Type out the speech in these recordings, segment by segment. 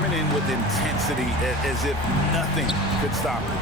coming in with intensity as if nothing could stop him.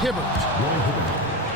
Hibbert.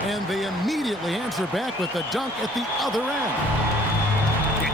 And they immediately answer back with the dunk at the other end.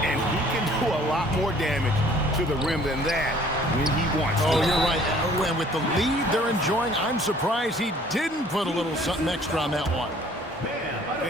And he can do a lot more damage to the rim than that when he wants to. Oh, you're right. And with the lead they're enjoying, I'm surprised he didn't put a little something extra on that one.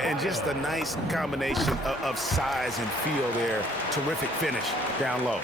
And just a nice combination of size and feel there. Terrific finish down low.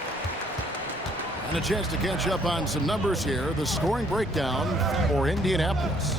And a chance to catch up on some numbers here. The scoring breakdown for Indianapolis.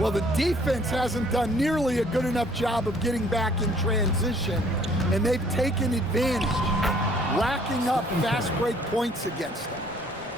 Well, the defense hasn't done nearly a good enough job of getting back in transition, and they've taken advantage, racking up fast break points against them.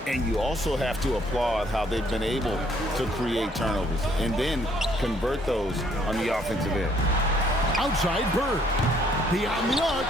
And you also have to applaud how they've been able to create turnovers and then convert those on the offensive end. Outside Bird. Beyond the arc.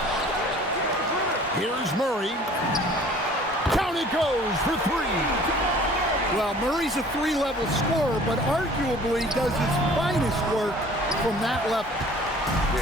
Here's Murray. Down it goes for three. Well, Murray's a three-level scorer, but arguably does his finest work from that level.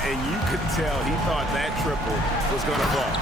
And you could tell he thought that triple was going to fall.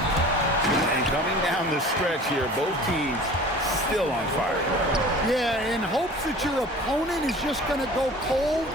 And coming down the stretch here, both teams still on fire. Yeah, in hopes that your opponent is just going to go cold.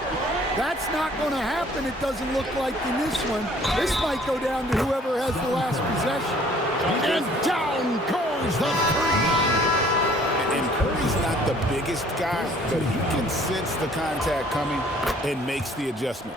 That's not going to happen, it doesn't look like in this one. This might go down to whoever has the last possession. And down goes the three. And Curry's not the biggest guy, but he can sense the contact coming and makes the adjustment.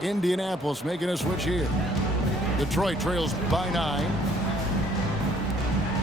Indianapolis making a switch here. Detroit trails by 9.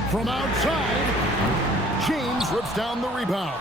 From outside, James rips down the rebound.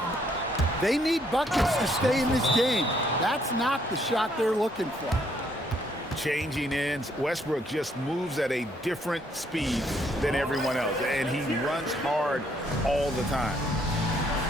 They need buckets to stay in this game. That's not the shot they're looking for. Changing ends, Westbrook just moves at a different speed than everyone else, and he runs hard all the time.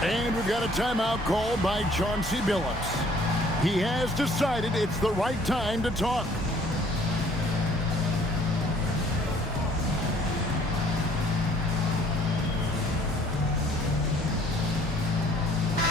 And we've got a timeout called by Chauncey Billups. He has decided it's the right time to talk.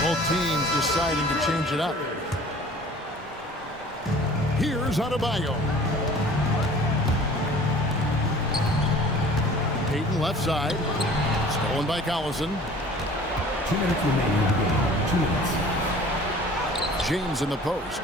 Both teams deciding to change it up. Here's Adebayo. Payton left side. Stolen by Collison. 2 minutes remaining in the game. 2 minutes. James in the post.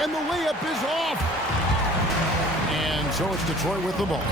And the layup is off. And so it's Detroit with the ball.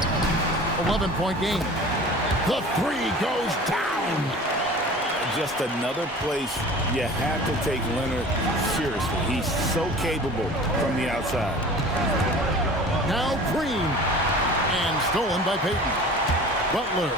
11-point game. The three goes down. Just another place you have to take Leonard seriously. He's so capable from the outside. Now Green. And stolen by Payton. Butler.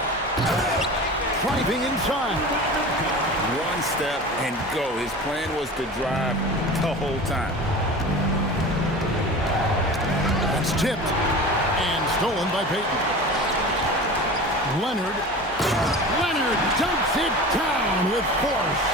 Driving inside. One step and go. His plan was to drive the whole time. That's tipped. And stolen by Payton. Leonard dunks it down with force.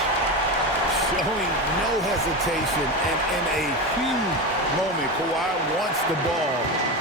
Showing no hesitation and in a huge moment. Kawhi wants the ball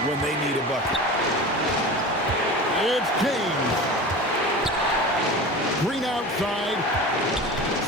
when they need a bucket. It's James. Green outside.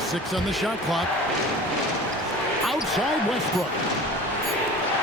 6 on the shot clock. Outside Westbrook.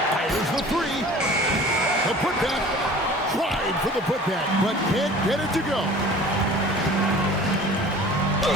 Fires the three. The putback. Tried for the putback, but can't get it to go. A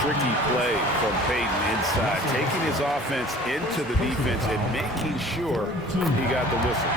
tricky play from Payton inside, taking his offense into the defense and making sure he got the whistle.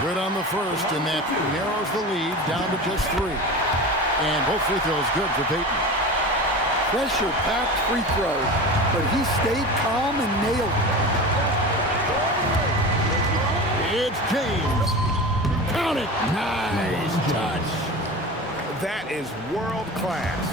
Good on the first, and that narrows the lead down to just 3. And both free throws good for Payton. Pressure-packed free throw, but he stayed calm and nailed it. It's James. Count it. Nice touch. That is world class.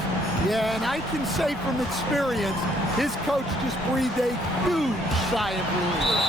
Yeah, and I can say from experience, his coach just breathed a huge sigh of relief.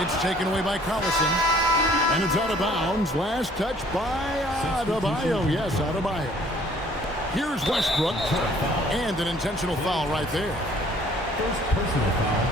It's taken away by Collison. And it's out of bounds. Last touch by Adebayo. Yes, Adebayo. Here's Westbrook. And an intentional foul right there. First personal foul.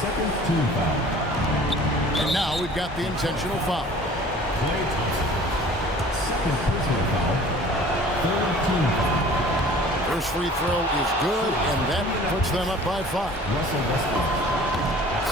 Second team foul. And now we've got the intentional foul. Klay Thompson. Second personal foul. Third team foul. First free throw is good, and that puts them up by 5. Russell Westbrook.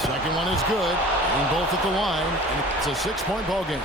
Second one is good, and both at the line, and it's a 6-point ball game.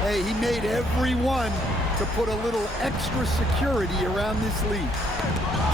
Hey, he made every one to put a little extra security around this lead.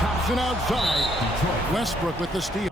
Thompson Thompson outside. Westbrook with the steal.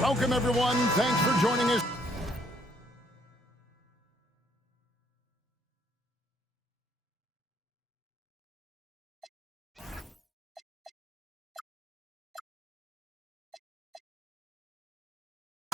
Welcome, everyone. Thanks for joining us.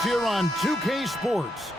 Here on 2K Sports,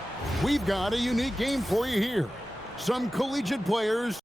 we've got a unique game for you here. Some collegiate players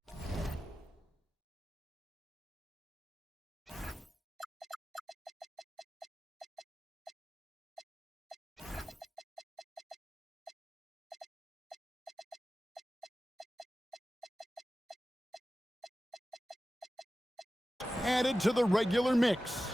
added to the regular mix.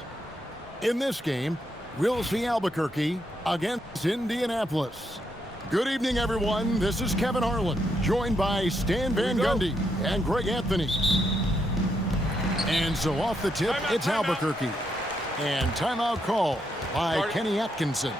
In this game, we'll see Albuquerque against Indianapolis. Good evening, everyone. This is Kevin Harlan, joined by Stan Van Gundy and Greg Anthony. And so off the tip, it's Albuquerque. And timeout call by Kenny Atkinson.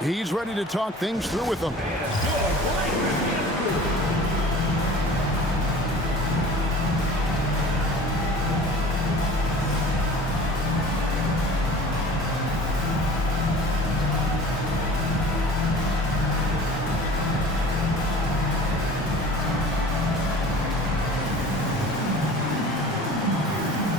He's ready to talk things through with them.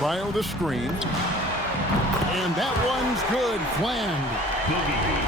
Bio the screen. And that one's good. Fland.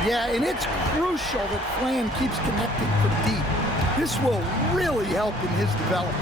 Yeah, and it's crucial that Fland keeps connecting from deep. This will really help in his development.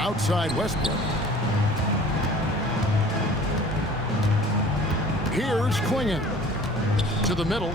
Outside Westbrook. Here's Klingon. To the middle.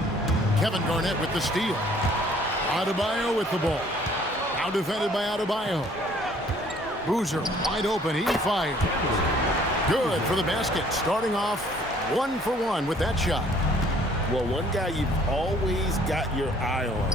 Kevin Garnett with the steal. Adebayo with the ball. Now defended by Adebayo. Boozer wide open. He fired. Good for the basket. Starting off 1 for 1 with that shot. Well, one guy you've always got your eye on,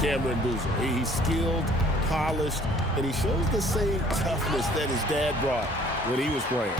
Cameron Boozer. He's skilled, polished, and he shows the same toughness that his dad brought when he was playing.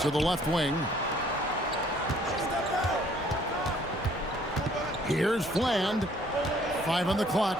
To the left wing. Here's Fland. 5 on the clock.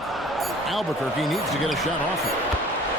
Albuquerque needs to get a shot off it.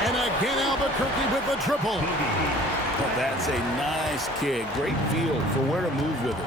And again, Albuquerque with the triple. Well, that's a nice kick. Great feel for where to move with it.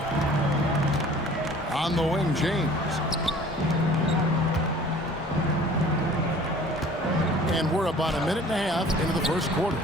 On the wing, James. And we're about a minute and a half into the first quarter.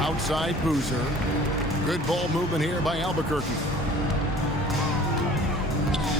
Outside Boozer. Good ball movement here by Albuquerque.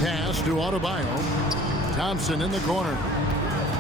Pass to Adebayo. Thompson in the corner.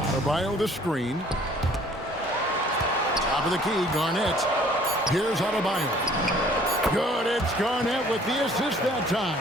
Adebayo the screen. Top of the key, Garnett. Here's Adebayo. Good, it's Garnett with the assist that time.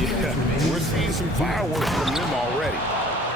Yeah, we're seeing some fireworks from them already.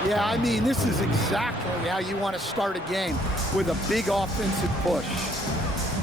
Yeah, I mean, this is exactly how you want to start a game, with a big offensive push.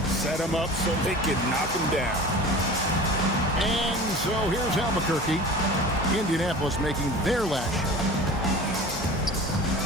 Set them up so they can knock them down. And so here's Albuquerque. Indianapolis making their last shot.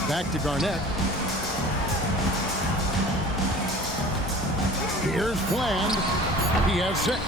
Back to Garnett. Here's Bland. He has 6.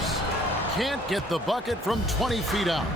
Can't get the bucket from 20 feet out.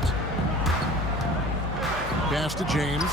Pass to James.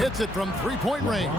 Hits it from three-point range.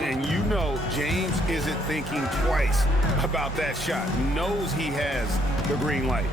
And you know James isn't thinking twice about that shot. Knows he has the green light.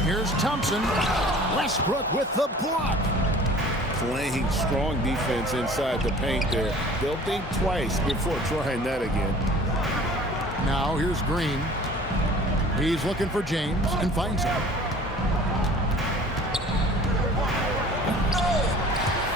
Here's Thompson. Westbrook with the block. Playing strong defense inside the paint there. They'll think twice before trying that again. Now here's Green. He's looking for James and finds him.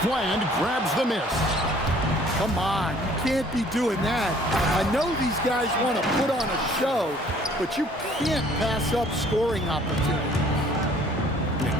Bland grabs the miss. Come on, you can't be doing that. I know these guys want to put on a show, but you can't pass up scoring opportunities.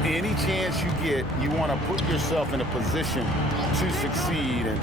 Any chance you get, you want to put yourself in a position to succeed, and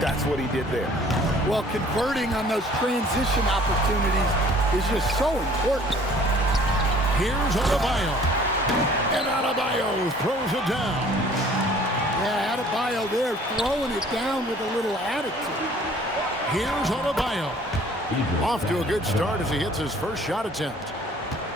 that's what he did there. Well, converting on those transition opportunities is just so important. Here's Adebayo. And Adebayo throws it down. Yeah, Adebayo there throwing it down with a little attitude. Here's Adebayo. Off to a good start as he hits his first shot attempt.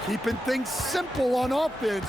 Keeping things simple on offense.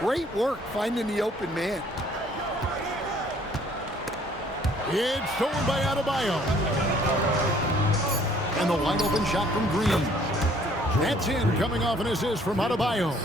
Great work finding the open man. It's stolen by Adebayo. And the wide open shot from Green. That's in, coming off an assist from Adebayo.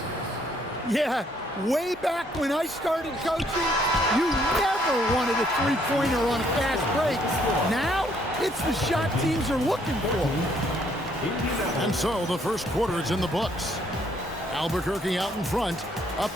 Yeah, way back when I started coaching, you never wanted a three-pointer on a fast break. Now, it's the shot teams are looking for. And so the first quarter is in the books. Albuquerque out in front, up.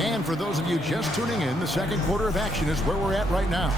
And for those of you just tuning in, the second quarter of action is where we're at right now.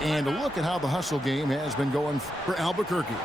And look at how the hustle game has been going for Albuquerque.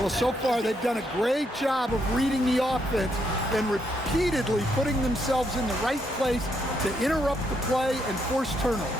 Well, so far they've done a great job of reading the offense and repeatedly putting themselves in the right place to interrupt the play and force turnovers.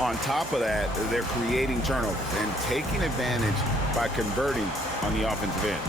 On top of that, they're creating turnovers and taking advantage by converting on the offensive end.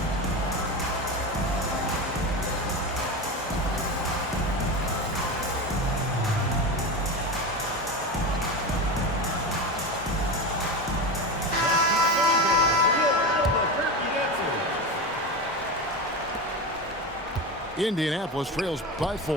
Indianapolis trails by 4.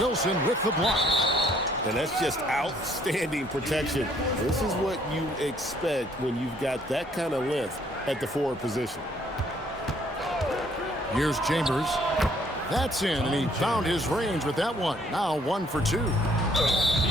Wilson with the block. And that's just outstanding protection. This is what you expect when you've got that kind of length at the forward position. Here's Chambers. That's in, and he found his range with that one. Now 1 for 2.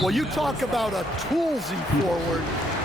Well, you talk about a toolsy forward.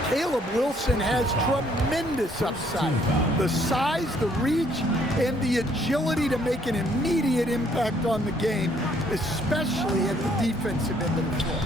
Caleb Wilson has tremendous upside. The size, the reach, and the agility to make an immediate impact on the game, especially at the defensive end of the floor.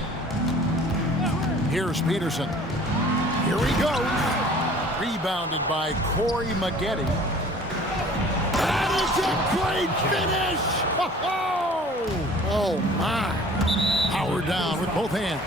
Here's Peterson. Here he goes. Rebounded by Corey Maggette. That is a great finish! Oh, my. Howard down with both hands.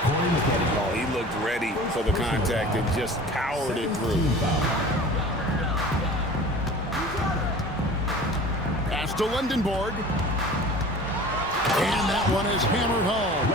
Oh, he looked ready for the contact and just powered it through. Pass to Lindenborg. And that one is hammered home.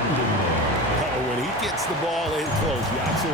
Oh, when he gets the ball in close, Yatsu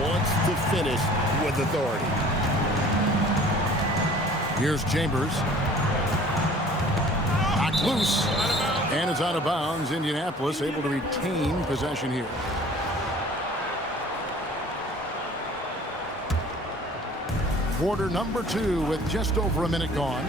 wants to finish with authority. Here's Chambers. Knocked loose. And it's out of bounds. Indianapolis able to retain possession here. Quarter number 2 with just over a minute gone.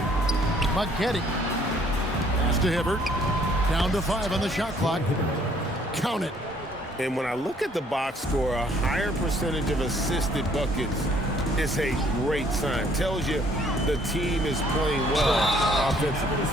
Maggette. Pass to Hibbert. Down to 5 on the shot clock. Count it. And when I look at the box score, a higher percentage of assisted buckets is a great sign. Tells you the team is playing well offensively.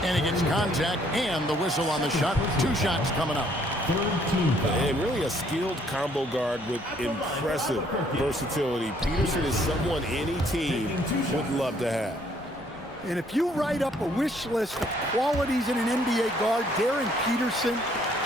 And he gets contact and the whistle on the shot. 2 shots coming up. And really a skilled combo guard with impressive versatility. Peterson is someone any team would love to have. And if you write up a wish list of qualities in an NBA guard, Darren Peterson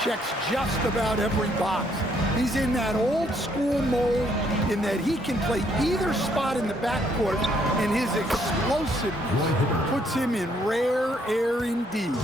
checks just about every box. He's in that old school mold in that he can play either spot in the backcourt, and his explosiveness puts him in rare air indeed.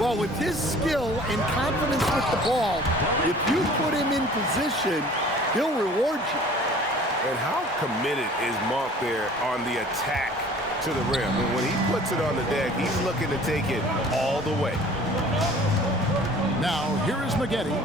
Well, with his skill and confidence with the ball, if you put him in position, he'll reward you. And how committed is Monk there on the attack to the rim? And when he puts it on the deck, he's looking to take it all the way. Now, here is McGetty.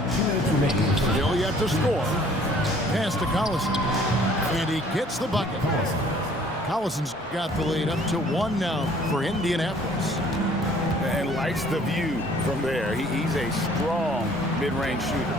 Still yet to score. Pass to Collison. And he gets the bucket. Collison's got the lead up to 1 now for Indianapolis. And likes the view from there. He's a strong mid-range shooter.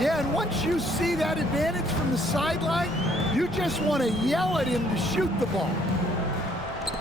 Yeah, and once you see that advantage from the sideline, you just want to yell at him to shoot the ball.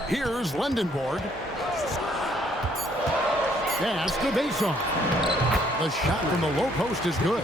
Here's Lendenborg. Pass to Bason. The shot from the low post is good.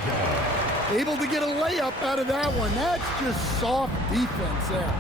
Able to get a layup out of that one. That's just soft defense there.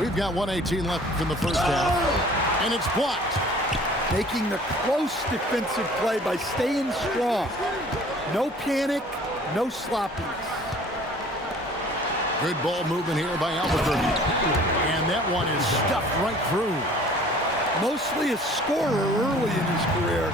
We've got 1:18 left in the first half, and it's blocked. Making the close defensive play by staying strong. No panic, no sloppiness. Good ball movement here by Albuquerque. And that one is stuffed right through. Mostly a scorer early in his career,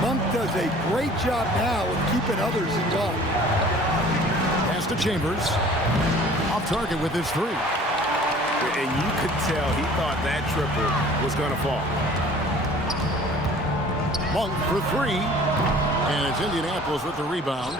Monk does a great job now of keeping others involved. Pass to Chambers. Off target with his 3. And you could tell he thought that triple was going to fall. Monk for 3. And it's Indianapolis with the rebound.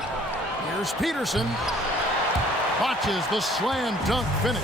Here's Peterson. Watches the slam dunk finish.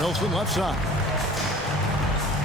Wilson left side.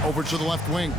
Over to the left wing.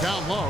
Down low.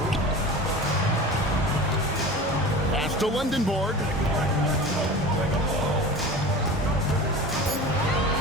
Pass to Lendenborg.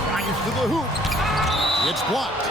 Drives to the hoop. It's blocked.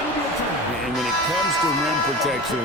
And when it comes to rim protection,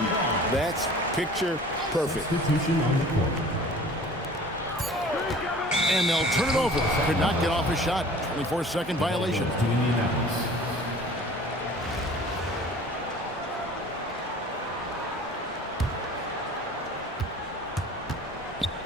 that's picture perfect. Substitution on the court. And they'll turn it over. Could not get off a shot. 24-second violation. To Indianapolis.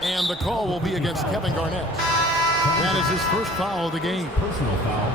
And the call will be against Kevin Garnett. That is his first foul of the game. Personal foul.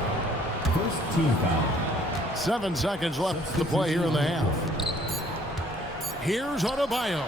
First team foul. 7 seconds left to play here in the half. Here's Adebayo.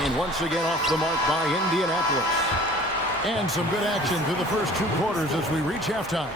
And once again off the mark by Indianapolis. And some good action through the first 2 quarters as we reach halftime.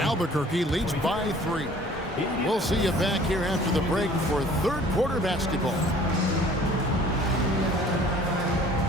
Albuquerque leads by 3. We'll see you back here after the break for third quarter basketball.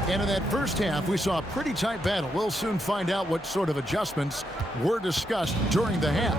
And in that first half, we saw a pretty tight battle. We'll soon find out what sort of adjustments were discussed during the half.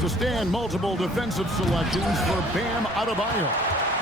To stand, multiple defensive selections for Bam Adebayo.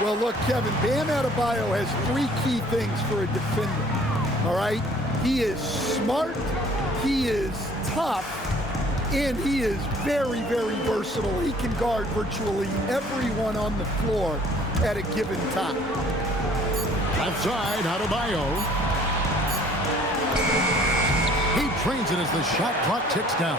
Well, look, Kevin, Bam Adebayo has 3 key things for a defender. All right? He is smart, he is tough, and he is very, very versatile. He can guard virtually everyone on the floor at a given time. Left side, Adebayo. He trains it as the shot clock ticks down.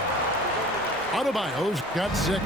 Adebayo's got 6.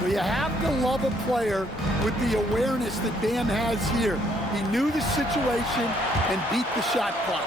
Well, you have to love a player with the awareness that Bam has here. He knew the situation and beat the shot clock.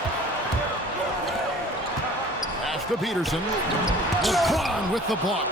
Pass to Peterson. LeBron with the block.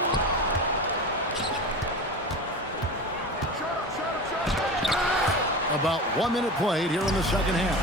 About 1 minute played here in the second half.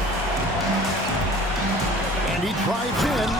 And he drives in.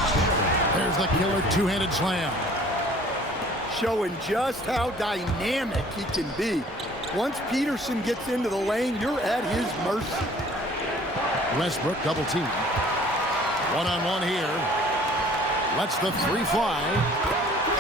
There's the killer 2-handed slam. Showing just how dynamic he can be. Once Peterson gets into the lane, you're at his mercy. Westbrook double team. One-on-one here. Lets the 3 fly.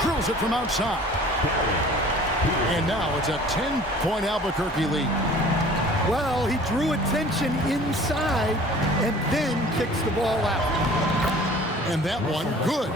Drills it from outside. And now it's a 10-point Albuquerque lead. Well, he drew attention inside and then kicks the ball out. And that one good.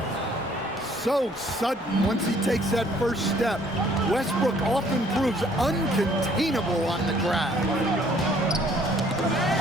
So sudden once he takes that first step. Westbrook often proves uncontainable on the ground.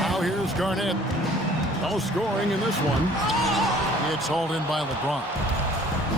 Now here's Garnett. No scoring in this one. It's hauled in by LeBron.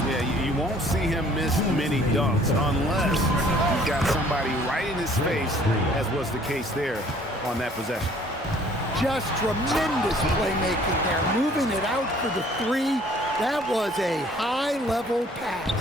Yeah, you won't see him miss many dunks unless you've got somebody right in his face, as was the case there on that possession. Just tremendous playmaking there. Moving it out for the 3. That was a high-level pass.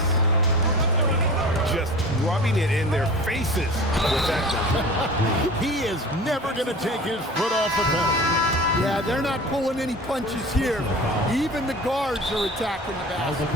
Just rubbing it in their faces with that. He is never going to take his foot off the pedal. Yeah, they're not pulling any punches here. Even the guards are attacking the basket.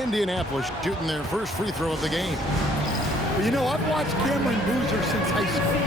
Indianapolis shooting their first free throw of the game. Well, you know, I've watched Cameron Boozer since high school.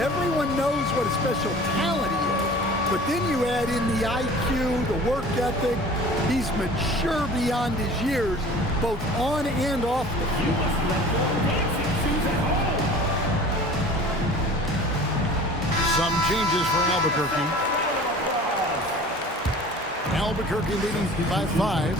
Everyone knows what a special talent he is. But then you add in the IQ, the work ethic. He's mature beyond his years, both on and off the field. Some changes for Albuquerque. Albuquerque leading by 5.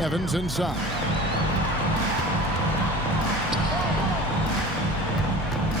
Evans inside.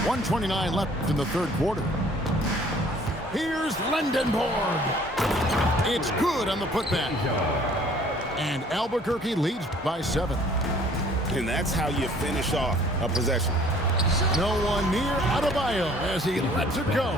.129 left in the third quarter. Here's Lendenborg. It's good on the putback. And Albuquerque leads by 7. And that's how you finish off a possession. No one near Adebayo as he lets it go.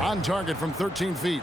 On target from 13 feet.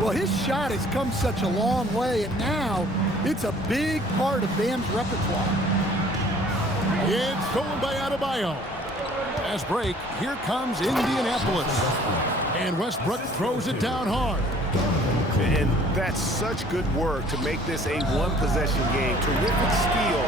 Well, his shot has come such a long way, and now it's a big part of Bam's repertoire. It's stolen by Adebayo. Fast break, here comes Indianapolis. And Westbrook throws it down hard. And that's such good work to make this a one-possession game. Terrific steal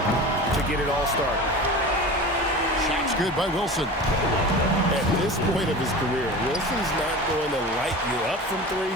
to get it all started. Shot's good by Wilson. At this point of his career, Wilson's not going to light you up from 3,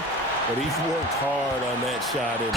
but he's worked hard on that shot, and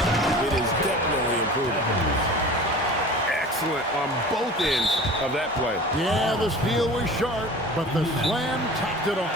it is definitely improving. Excellent on both ends of that play. Yeah, the steal was sharp, but the slam topped it off.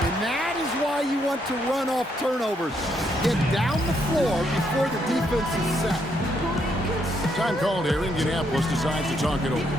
And that is why you want to run off turnovers. Get down the floor before the defense is set. Time called here. Indianapolis decides to talk it over.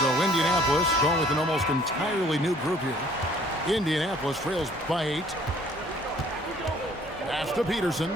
So Indianapolis going with an almost entirely new group here. Indianapolis trails by 8. Pass to Peterson.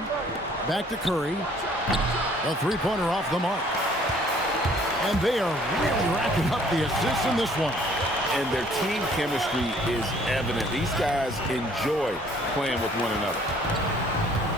Back to Curry. A three-pointer off the mark. And they are really racking up the assists in this one. And their team chemistry is evident. These guys enjoy playing with one another.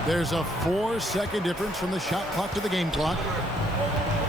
There's a 4-second difference from the shot clock to the game clock.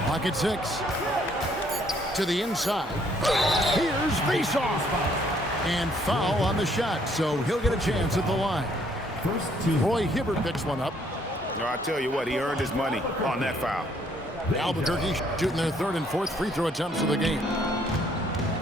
Clock at 6. To the inside. Here's face-off. And foul on the shot, so he'll get a chance at the line. Roy Hibbert picks one up. I tell you what, he earned his money on that foul. Albuquerque shooting their 3rd and 4th free throw attempts of the game.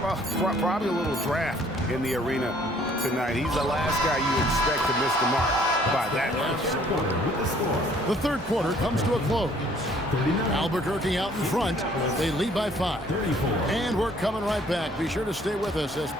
Well, probably a little draft in the arena tonight. He's the last guy you expect to miss the mark by that much. The third quarter comes to a close. Albuquerque out in front. They lead by 5. And we're coming right back. Be sure to stay with us as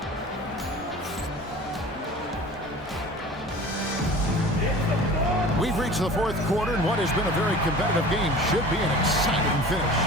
we've reached the 4th quarter, and what has been a very competitive game should be an exciting finish.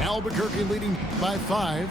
Albuquerque leading by 5.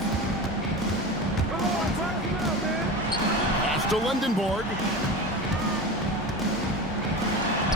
Pass to Lendenborg.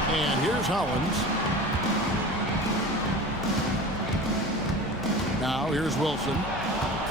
And here's Hollins. Now here's Wilson.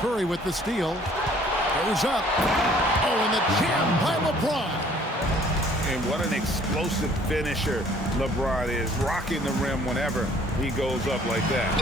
Curry with the steal. Goes up. Oh, and the jam by LeBron. And what an explosive finisher LeBron is. Rocking the rim whenever he goes up like that.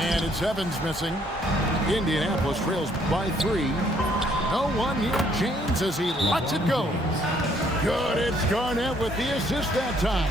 And it's Evans missing. Indianapolis trails by 3. No one near James as he lets it go. Good, it's Garnett with the assist that time.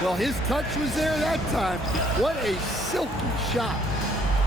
Well, his touch was there that time. What a silky shot.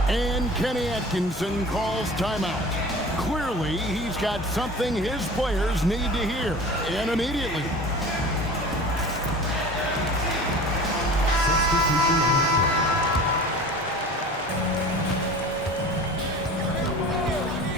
And Kenny Atkinson calls timeout. Clearly, he's got something his players need to hear, and immediately.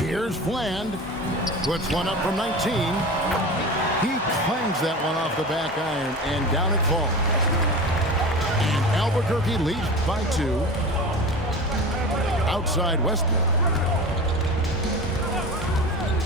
Here's Bland. Puts one up from 19. He clangs that one off the back iron, and down it falls. And Albuquerque leads by 2. Outside Westbrook.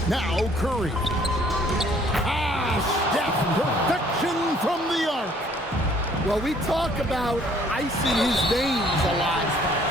Now Curry. Steph, perfection from the arc. Well, we talk about ice in his veins a lot,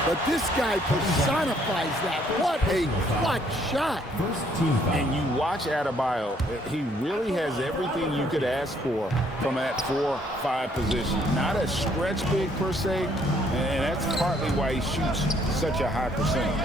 but this guy personifies that. What a clutch shot. First team foul. And you watch Adebayo, he really has everything you could ask for from that 4-5 position. Not a stretch big per se, and that's partly why he shoots such a high percentage.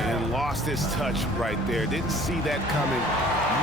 And lost his touch right there. Didn't see that coming.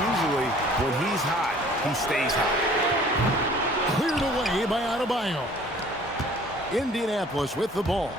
Usually, when he's hot, he stays hot. Cleared away by Adebayo. Indianapolis with the ball.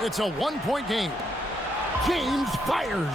It's a one-point game. James fires.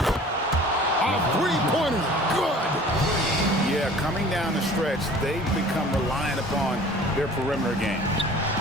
A three-pointer. Good. Yeah, coming down the stretch, they've become reliant upon their perimeter game.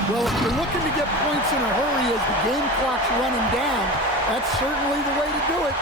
Well, if you're looking to get points in a hurry as the game clock's running down, that's certainly the way to do it.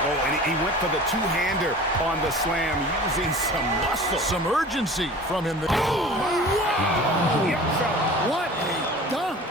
Oh, and he went for the two-hander on the slam, using some muscle. Some urgency from him. Oh, wow! Yep, fella. What a dunk!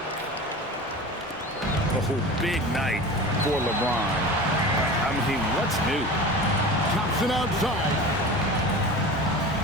Oh, big night for LeBron. I mean, what's new? Thompson outside.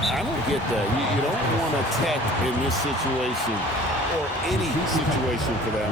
I don't get that. You don't want to tech in this situation or any situation for that.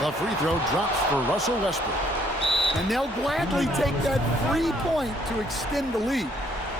The free throw drops for Russell Westbrook. And they'll gladly take that 3-point to extend the lead.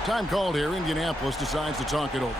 Time called here. Indianapolis decides to talk it over.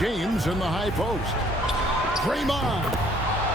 James in the high post. Draymond.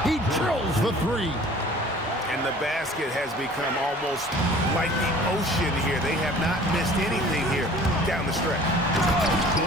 He drills the three. And the basket has become almost like the ocean here. They have not missed anything here down the stretch.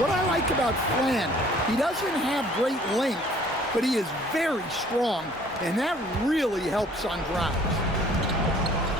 What I like about Flan, he doesn't have great length, but he is very strong, and that really helps on drives.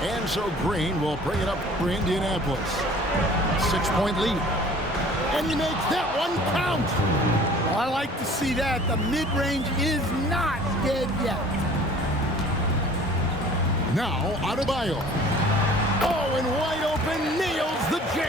And so Green will bring it up for Indianapolis. 6-point lead. And he makes that one count. Well, I like to see that. The mid-range is not dead yet. Now Adebayo. Oh, and wide open, nails the J.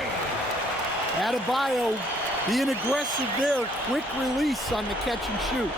Adebayo being aggressive there. Quick release on the catch and shoot.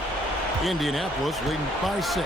Indianapolis leading by 6.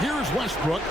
Here's Westbrook.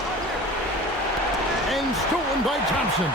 And stolen by Thompson.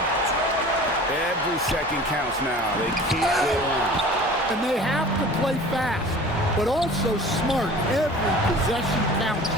Every second counts now. They can't wait on. And they have to play fast, but also smart. Every possession counts.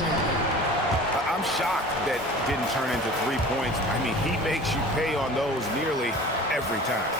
I'm shocked that didn't turn into 3 points. I mean, he makes you pay on those nearly every time.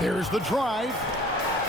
There's the drive.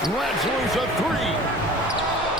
Razzler's a three.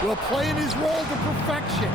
Well, playing his role to perfection,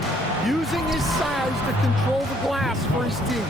using his size to control the glass for his team.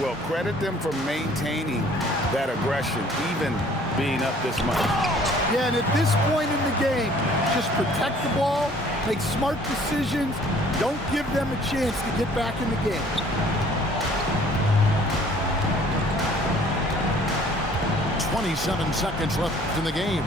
Well, credit them for maintaining that aggression, even being up this much. Yeah, and at this point in the game, just protect the ball, make smart decisions, don't give them a chance to get back in the game. .27 seconds left in the game.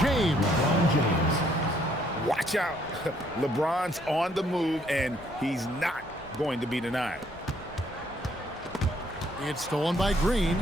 James. LeBron James. Watch out. LeBron's on the move, and he's not going to be denied. It's stolen by Green.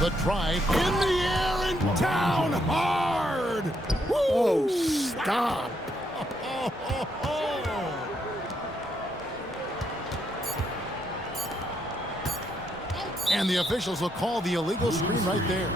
The drive in the air and down hard. Woo! Oh, stop. And the officials will call the illegal screen right there.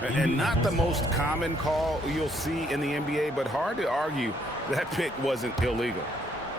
And not the most common call you'll see in the NBA, but hard to argue that pick wasn't illegal.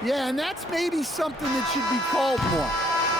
Yeah, and that's maybe something that should be called more.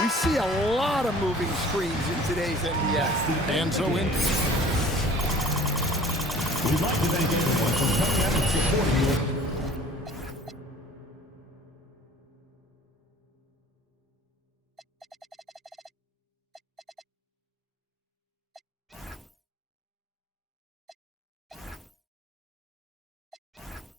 We see a lot of moving screens in today's NBA. And so in. We'd like to thank everyone for coming out and supporting you.